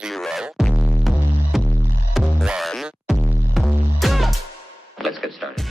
0, 1. Let's get started.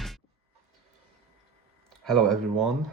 Hello everyone,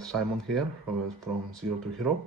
Simon here from Zero to Hero,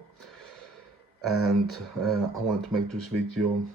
and I wanted to make this video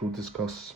to discuss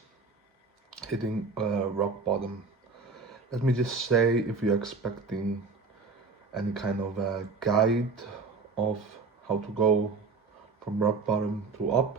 hitting rock bottom. Let me just say, if you're expecting any kind of a guide of how to go from rock bottom to up,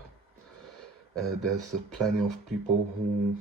there's plenty of people who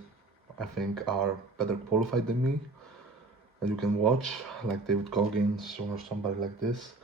I think are better qualified than me that you can watch, like David Goggins or somebody like this.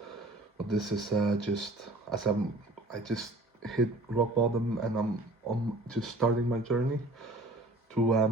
But this is just as I just hit rock bottom and I'm just starting my journey to a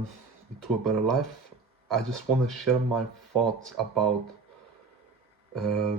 better life. I just want to share my thoughts about uh,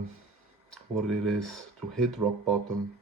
what it is to hit rock bottom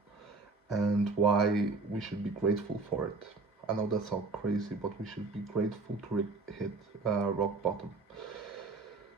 and why we should be grateful for it. I know that sounds crazy, but we should be grateful to hit rock bottom.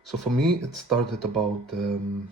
So for me, it started about 1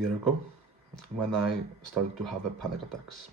year ago when I started to have panic attacks.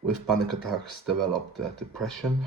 With panic attacks, developed depression,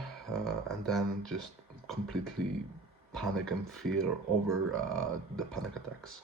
and then just completely panic and fear over the panic attacks.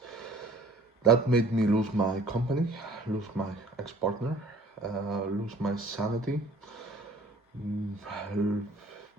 That made me lose my company, lose my ex-partner, lose my sanity,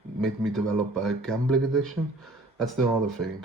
made me develop a gambling addiction. That's the other thing.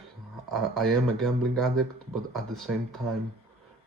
I am a gambling addict, but at the same time,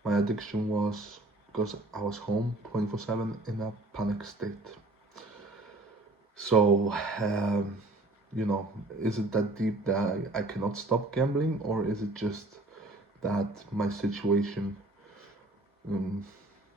my addiction was because I was home 24/7 in a panic state. So, is it that deep that I cannot stop gambling, or is it just that um,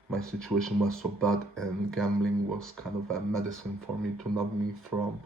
my situation was so bad and gambling was kind of a medicine for me to numb me from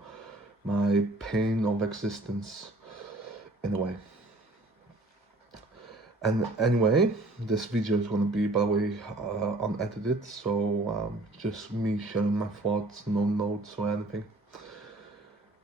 my pain of existence in a way. And anyway, this video is going to be, by the way, unedited, so just me sharing my thoughts, no notes or anything.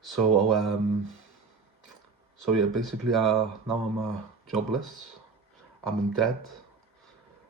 So yeah, basically now I'm jobless, I'm in debt,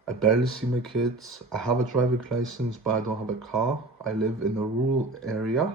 I barely see my kids, I have a driving license but I don't have a car, I live in a rural area.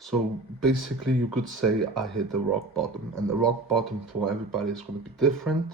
So basically you could say I hit the rock bottom, and the rock bottom for everybody is going to be different.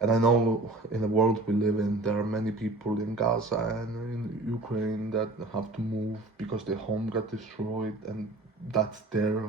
And I know in the world we live in, there are many people in Gaza and in Ukraine that have to move because their home got destroyed, and that's their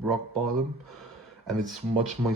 rock bottom. And it's much more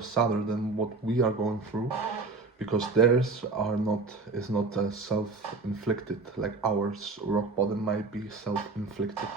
sadder than what we are going through, because theirs is not self-inflicted like ours. Rock bottom might be self-inflicted,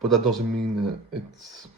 but that doesn't mean it's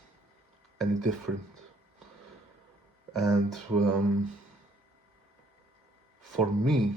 any different. And for me,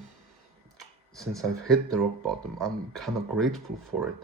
since I've hit the rock bottom, I'm kind of grateful for it,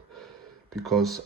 because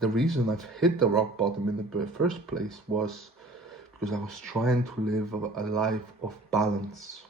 the reason I've hit the rock bottom in the first place was because I was trying to live a life of balance.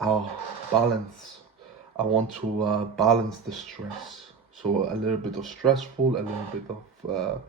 Balance. I want to balance the stress. So a little bit of stressful, a little bit of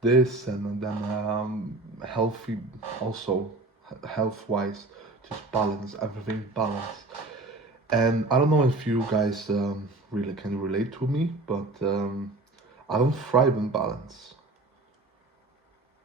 this, and then healthy also, health-wise, just balance, everything balance. And I don't know if you guys really can relate to me, but I don't thrive in balance.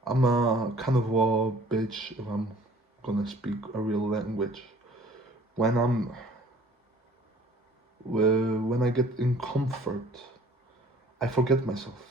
I'm a kind of a bitch, if I'm gonna speak a real language. When when I get in comfort, I forget myself.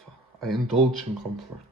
I indulge in comfort.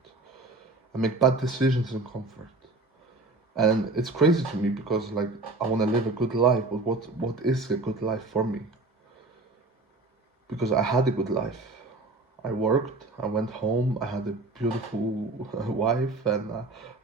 I make bad decisions in comfort. And it's crazy to me because, like, I want to live a good life, but what is a good life for me? Because I had a good life. I worked, I went home, I had a beautiful wife and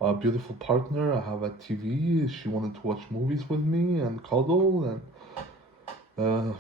a beautiful partner. I have a TV. She wanted to watch movies with me and cuddle, and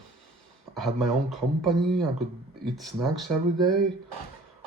I had my own company. I could eat snacks every day.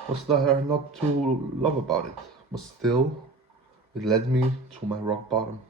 What's there not to love about it? But still, it led me to my rock bottom.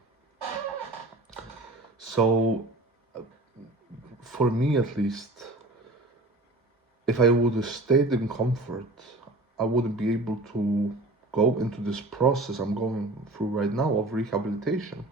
So, for me at least, if I would have stayed in comfort, I wouldn't be able to go into this process I'm going through right now of rehabilitation.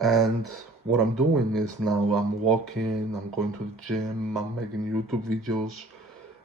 And what I'm doing is now I'm walking, I'm going to the gym, I'm making YouTube videos.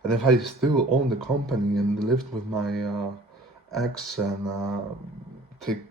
And if I still own the company and lived with my ex and take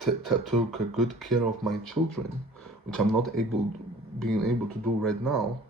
took a good care of my children, which I'm not being able to do right now,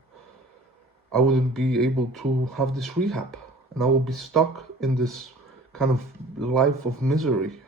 I wouldn't be able to have this rehab, and I will be stuck in this kind of life of misery.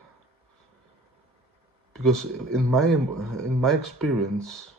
Because in my experience,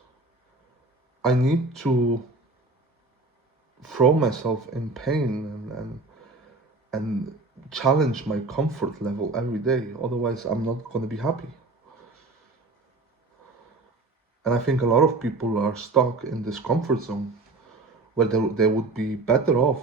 I need to throw myself in pain and challenge my comfort level every day. Otherwise, I'm not going to be happy. And I think a lot of people are stuck in this comfort zone where they would be better off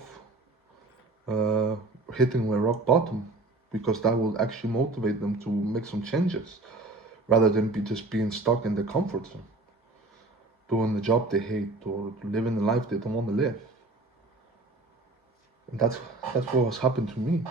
uh, hitting their rock bottom, because that will actually motivate them to make some changes rather than just being stuck in the comfort zone, doing the job they hate or living the life they don't want to live. And that's what has happened to me.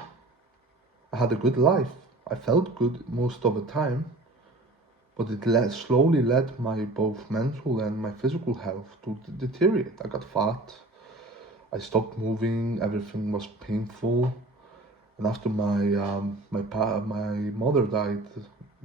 I had a good life. I felt good most of the time, but slowly led my both mental and my physical health to deteriorate. I got fat. I stopped moving. Everything was painful. And after my mother died,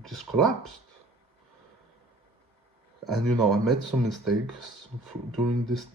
just collapsed. And I made some mistakes during these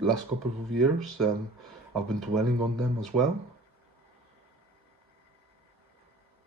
last couple of years, and I've been dwelling on them as well.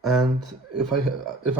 And if I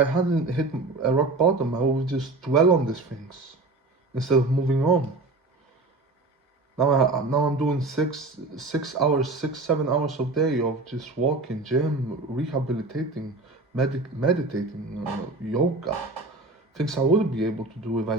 hadn't hit a rock bottom, I would just dwell on these things instead of moving on. Now I'm doing 6 hours, 7 hours a day of just walking, gym, rehabilitating, meditating, yoga, things I wouldn't be able to do if I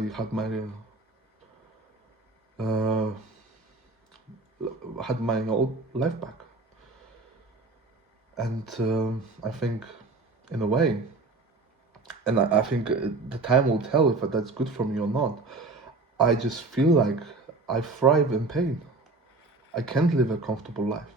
uh, had my old life back. And I think, in a way, and I think the time will tell if that's good for me or not. I just feel like I thrive in pain. I can't live a comfortable life.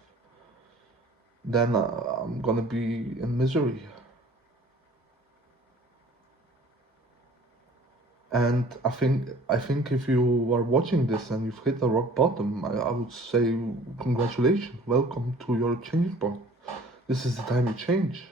Then I'm gonna be in misery. And I think if you are watching this and you've hit the rock bottom, I would say congratulations, welcome to your changing point. This is the time you change,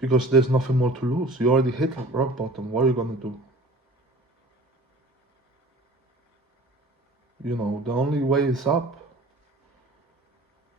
because there's nothing more to lose. You already hit rock bottom. What are you gonna do? The only way is up.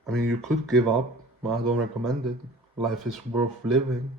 I mean, you could give up, but I don't recommend it. Life is worth living.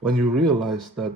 When you realize that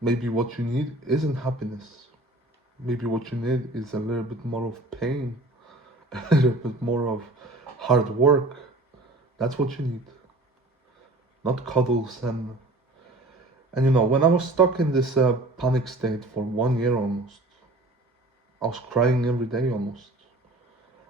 maybe what you need isn't happiness, maybe what you need is a little bit more of pain, a little bit more of hard work. That's what you need, not cuddles and when I was stuck in this panic state for 1 year almost, I was crying every day almost.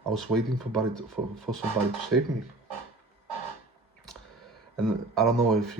I was waiting for somebody to save me. And I don't know if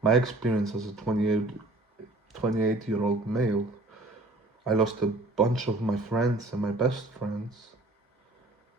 my experience as a 28-year-old male, I lost a bunch of my friends and my best friends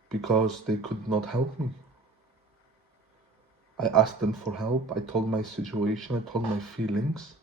because they could not help me. I asked them for help, I told my situation, I told my feelings,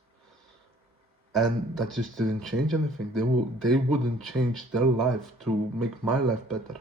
and that just didn't change anything. They wouldn't change their life to make my life better.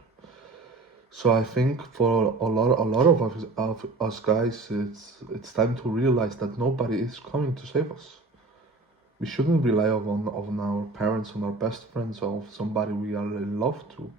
So I think for a lot of us guys, it's time to realize that nobody is coming to save us. We shouldn't rely on our parents, on our best friends, or somebody we are in love to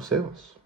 save us.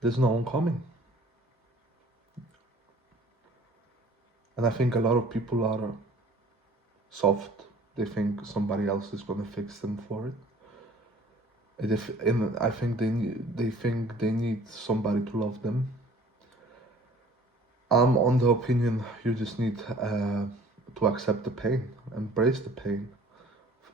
There's no one coming. And I think a lot of people are soft. They think somebody else is gonna fix them for it. And I think they think they need somebody to love them. I'm on the opinion you just need to accept the pain, embrace the pain.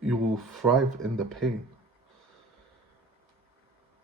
You will thrive in the pain.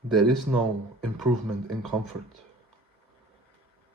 There is no improvement in comfort.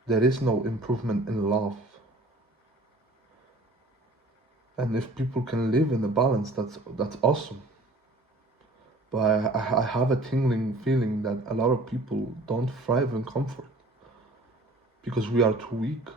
There is no improvement in love. And if people can live in a balance, that's awesome. But I have a tingling feeling that a lot of people don't thrive in comfort. because we are too weak.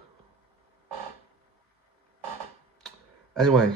Anyway,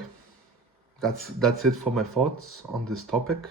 that's it for my thoughts on this topic.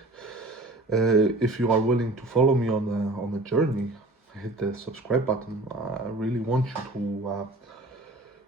If you are willing to follow me on the journey, hit the subscribe button. I really want you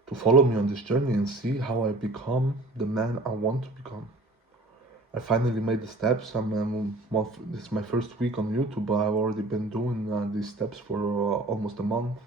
to follow me on this journey and see how I become the man I want to become. I finally made the steps. This is my first week on YouTube, but I've already been doing these steps for almost a month,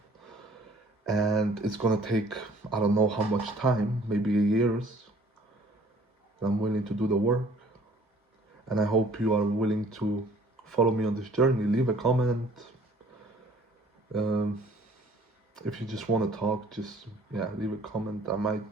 and it's gonna take, I don't know how much time, maybe years. I'm willing to do the work, and I hope you are willing to follow me on this journey. Leave a comment. If you just want to talk, just leave a comment. I might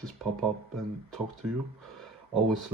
just pop up and talk to you. Always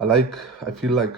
I feel like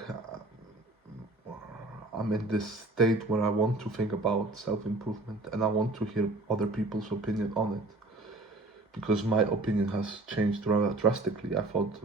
I'm in this state where I want to think about self-improvement, and I want to hear other people's opinion on it, because my opinion has changed drastically. I thought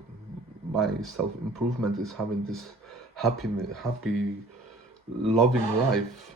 my self-improvement is having this happy, loving life,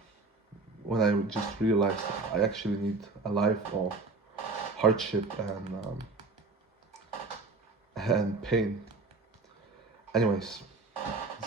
when I just realized I actually need a life of hardship and pain. Anyways,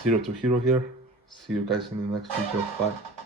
Zero to Hero here. See you guys in the next video. Bye.